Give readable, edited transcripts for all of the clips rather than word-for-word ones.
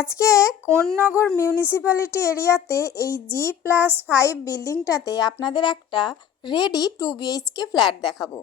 আজকে কোন্নগর মিউনিসিপ্যালিটি এরিয়াতে এই G+5 বিল্ডিংটাতে আপনাদের একটা রেডি 2 BHK ফ্ল্যাট দেখাবো।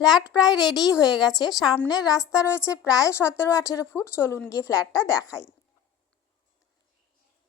ফ্ল্যাট প্রায় রেডি হয়ে গেছে, সামনের রাস্তা রয়েছে প্রায় 17-18 ফুট। চলুন গিয়ে ফ্ল্যাটটা দেখাই।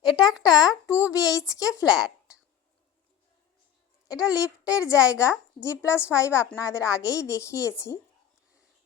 এটা একটা 2 BHK ফ্ল্যাট, এটা লিফটের জায়গা। G+5 আপনাদের আগেই দেখিয়েছি।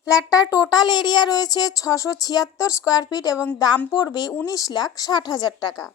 ফ্ল্যাটটার টোটাল এরিয়া রয়েছে 676 স্কোয়ার ফিট এবং দাম পড়বে 19,60,000 টাকা।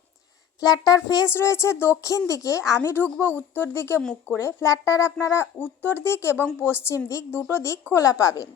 ফ্ল্যাটটার ফেস রয়েছে দক্ষিণ দিকে, আমি ঢুকবো উত্তর দিকে মুখ করে। ফ্ল্যাটটার আপনারা উত্তর দিক এবং পশ্চিম দিক দুটো দিক খোলা পাবেন।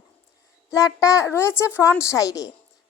ফ্ল্যাটটা রয়েছে ফ্রন্ট সাইডে।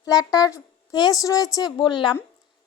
ফ্ল্যাটটার ফেস রয়েছে বললাম।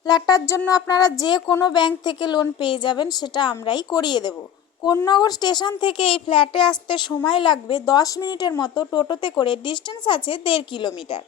ফ্ল্যাটটার জন্য আপনারা যে কোনো ব্যাংক থেকে লোন পেয়ে যাবেন, সেটা আমরাই করিয়ে দেব। কোন্নগর স্টেশন থেকে এই ফ্ল্যাটে আসতে সময় লাগবে 10 মিনিটের মতো। টোটোতে করে ডিস্টেন্স আছে 1.5 কিলোমিটার।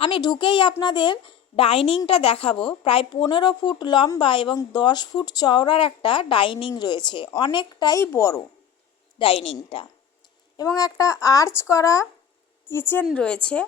আমি ঢুকেই আপনাদের ডাইনিংটা দেখাবো। প্রায় 15 ফুট লম্বা এবং 10 ফুট চওড়ার একটা ডাইনিং রয়েছে, অনেকটাই বড় ডাইনিংটা। এবং একটা আর্চ করা কিচেন রয়েছে।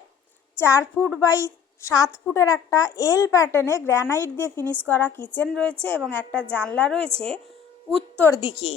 4 ফুট বাই 7 ফুটের একটা এল প্যাটার্নে গ্রানাইট দিয়ে ফিনিশ করা কিচেন রয়েছে এবং একটা জানলা রয়েছে উত্তর দিকে।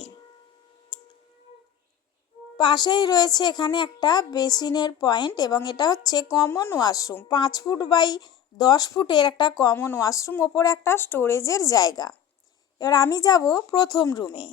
পাশেই রয়েছে এখানে একটা বেসিনের পয়েন্ট এবং এটা হচ্ছে কমন ওয়াশরুম। 5 ফুট বাই 10 ফুটের একটা কমন ওয়াশরুম, ওপরে একটা স্টোরেজের জায়গা। এবার আমি যাব প্রথম রুমে।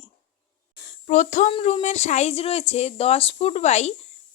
প্রথম রুমের সাইজ রয়েছে 10 ফুট বাই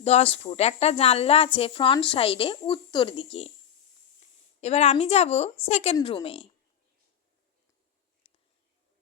10 ফুট। একটা জানলা আছে ফ্রন্ট সাইডে উত্তর দিকে। এবার আমি যাব সেকেন্ড রুমে।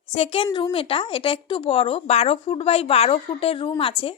সেকেন্ড রুম এটা একটু বড়, 12 ফুট বাই 12 ফুটের রুম আছে।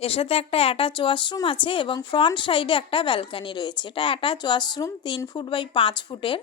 এর সাথে একটা অ্যাটাচ ওয়াশরুম আছে এবং ফ্রন্ট সাইডে একটা ব্যালকনি রয়েছে। এটা অ্যাটাচ ওয়াশরুম 3 ফুট বাই 5 ফুটের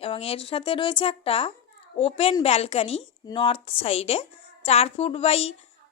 এবং এর সাথে রয়েছে একটা ওপেন ব্যালকনি নর্থ সাইডে। 4 ফুট বাই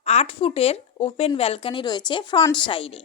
8 ফুটের ওপেন ব্যালকনি রয়েছে ফ্রন্ট সাইডে।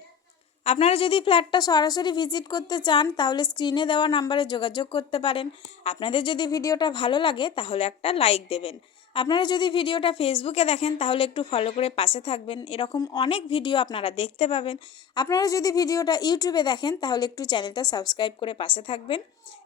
আপনারা যদি ফ্ল্যাটটা সরাসরি ভিজিট করতে চান তাহলে স্ক্রিনে দেওয়া নাম্বারে যোগাযোগ করতে পারেন। আপনাদের যদি ভিডিওটা ভালো লাগে তাহলে একটা লাইক দেবেন। আপনারা যদি ভিডিওটা ফেসবুকে দেখেন তাহলে একটু ফলো করে পাশে থাকবেন, এরকম অনেক ভিডিও আপনারা দেখতে পাবেন। আপনারা যদি ভিডিওটা ইউটিউবে দেখেন তাহলে একটু চ্যানেলটা সাবস্ক্রাইব করে পাশে থাকবেন,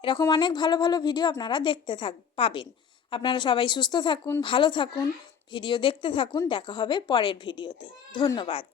এরকম অনেক ভালো ভালো ভিডিও আপনারা দেখতে পাবেন। আপনারা সবাই সুস্থ থাকুন, ভালো থাকুন, ভিডিও দেখতে থাকুন। দেখা হবে পরের ভিডিওতে। ধন্যবাদ।